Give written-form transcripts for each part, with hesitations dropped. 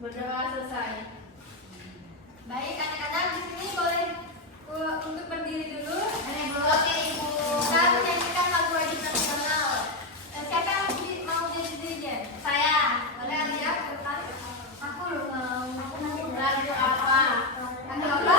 Berdoa selesai. Baik, anak-anak di sini boleh untuk berdiri dulu. Oke, Ibu. Kita menyanyikan lagu wajib nasional. Siapa yang mau jadi dirijen? Saya. Boleh Alia ke depan? Aku mau. Lagu apa? Lagu apa?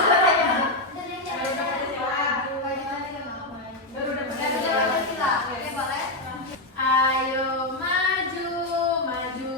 Oke, boleh. Ayo maju, maju,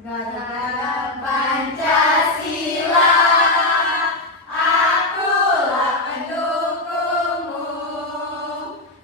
gara-gara Pancasila, akulah pendukungmu,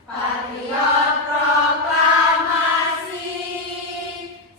patriot proklamasi,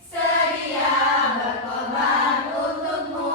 sedia berkorban untukmu.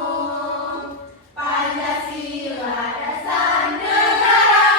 Pancasila dasar negara,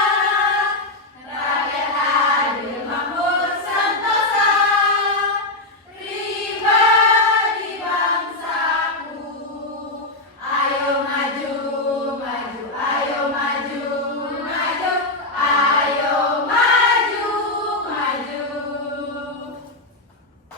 rakyat hadir makmur sentosa, pribadi bangsaku. Ayo maju, maju, ayo maju, maju, ayo maju, maju.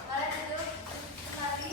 Boleh duduk kembali.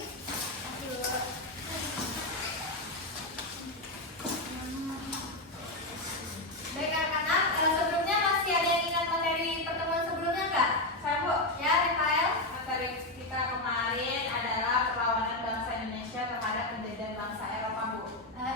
Baik anak-anak, sebelumnya masih ada yang ingat materi pertemuan sebelumnya nggak? Saya Bu, Ya, Rafael. materi kita kemarin adalah perlawanan bangsa Indonesia terhadap penjajahan bangsa Eropa Bu.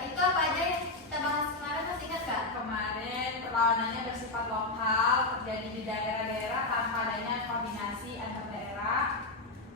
Itu apa aja yang kita bahas kemarin, masih ingat nggak? Kemarin perlawanannya bersifat lokal, terjadi di daerah-daerah tanpa adanya koordinasi antar daerah,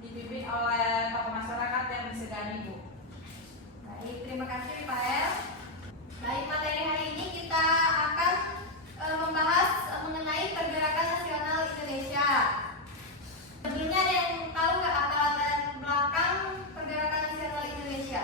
dipimpin oleh tokoh masyarakat yang disegani Bu. Baik, terima kasih Rafael. Baik, materi hari ini kita akan membahas mengenai pergerakan nasional Indonesia. Sebelumnya ada yang tahu nggak apa latar belakang pergerakan nasional Indonesia?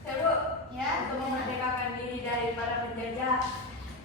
Ya Bu, Ya, untuk memerdekakan diri dari para penjajah.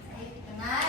baik, benar.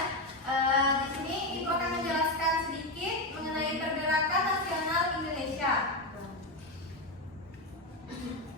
Di sini Ibu akan menjelaskan sedikit mengenai pergerakan nasional Indonesia.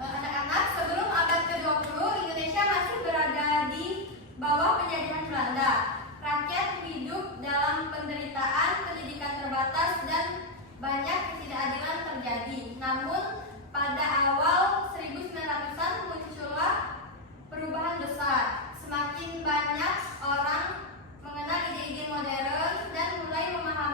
Anak-anak, sebelum abad ke-20,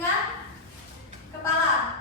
telinga, kepala.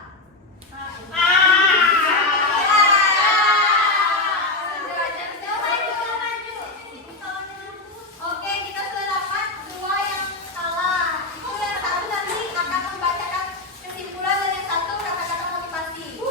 Oke, kita sudah dapat 2 yang salah. Itu yang satu nanti akan membacakan kesimpulan dan yang satu kata-kata motivasi.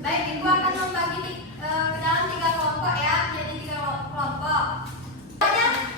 Baik, Ibu akan membagi ke dalam 3 kelompok ya, menjadi 3 kelompok.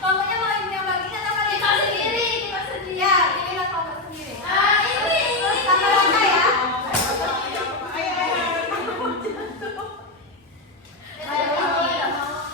Kelompoknya mau Ibu yang bagiin atau kalian sendiri? Ya, pilihlah kelompok sendiri. Sama Loka ya.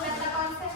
Kata konsep.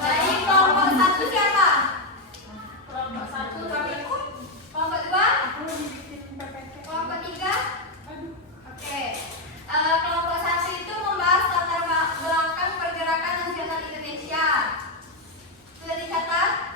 Baik, kelompok 1 siapa? Kelompok 2? Kelompok 3? Oke. Kelompok 1 itu membahas latar belakang pergerakan nasional Indonesia. Sudah dicatat?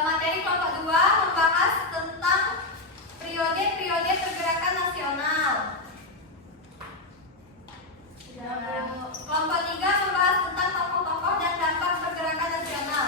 Materi kelompok 2 membahas tentang periode-periode pergerakan nasional. Kelompok 3 membahas tentang tokoh-tokoh dan dampak pergerakan nasional.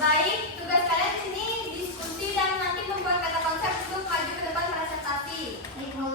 Baik, tugas kalian di sini diskusi dan nanti membuat kata konsep untuk maju ke depan presentasi. Ibu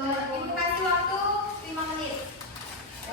kasih waktu 5 menit.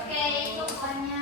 Oke, itu pokoknya.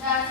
Dan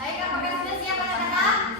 baik, apakah sudah siap anak-anak?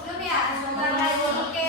Belum ya? Sebentar lagi, oke.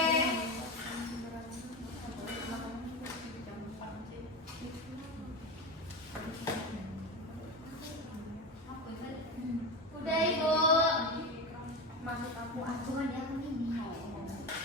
Udah Ibu.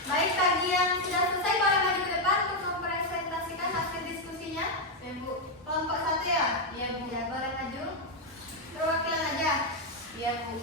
Baik, bagi yang sudah selesai boleh maju ke depan untuk mempresentasikan hasil diskusinya. Kelompok 1 ya? Iya, Bu. Ya, boleh maju. Perwakilan aja. Iya, Bu.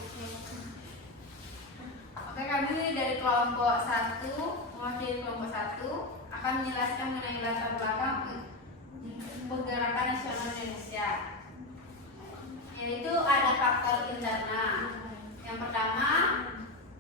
Oke, kami dari kelompok 1, mewakili kelompok 1 akan menjelaskan mengenai latar belakang pergerakan nasional Indonesia. Yaitu ada faktor internal. Yang pertama,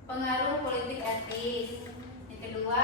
pengaruh politik etnis. Yang kedua,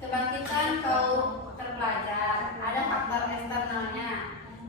kebangkitan kaum terpelajar. Ada faktor eksternalnya,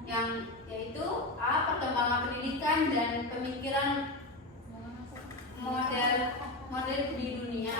yang yaitu A, perkembangan pendidikan dan pemikiran modern di dunia.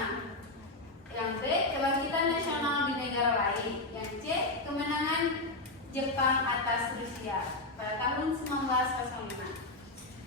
Yang B, kebangkitan nasional di negara lain. Yang C, kemenangan Jepang atas Rusia pada tahun 1905.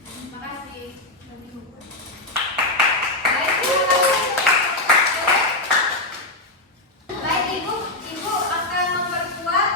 Terima kasih. Baik, terima kasih. Baik, Ibu akan memperkuat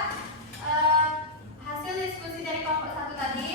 hasil diskusi dari kelompok 1 tadi.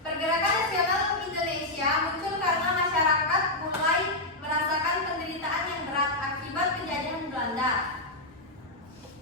Pergerakan nasional Indonesia muncul karena masyarakat mulai merasakan penderitaan yang berat akibat penjajahan Belanda.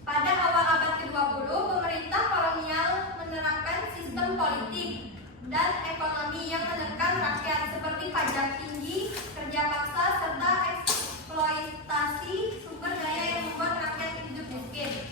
Pada awal abad ke-20, pemerintah kolonial menerapkan sistem politik dan ekonomi yang menekan rakyat seperti pajak tinggi, kerja paksa, serta eksploitasi sumber daya yang membuat rakyat hidup miskin.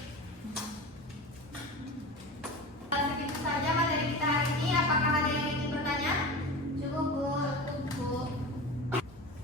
Segitu saja materi kita hari ini. Apakah ada yang ingin bertanya? Cukup Bu.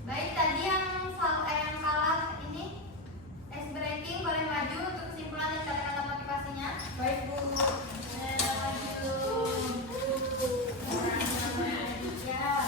Baik, tadi yang kalah ini ice breaking boleh maju untuk kesimpulan dan kata-kata motivasinya. Baik, Bu. Ya.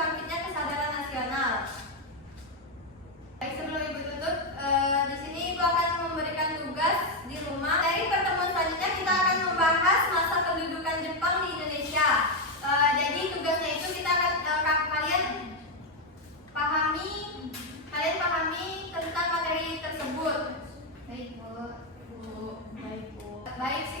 baik,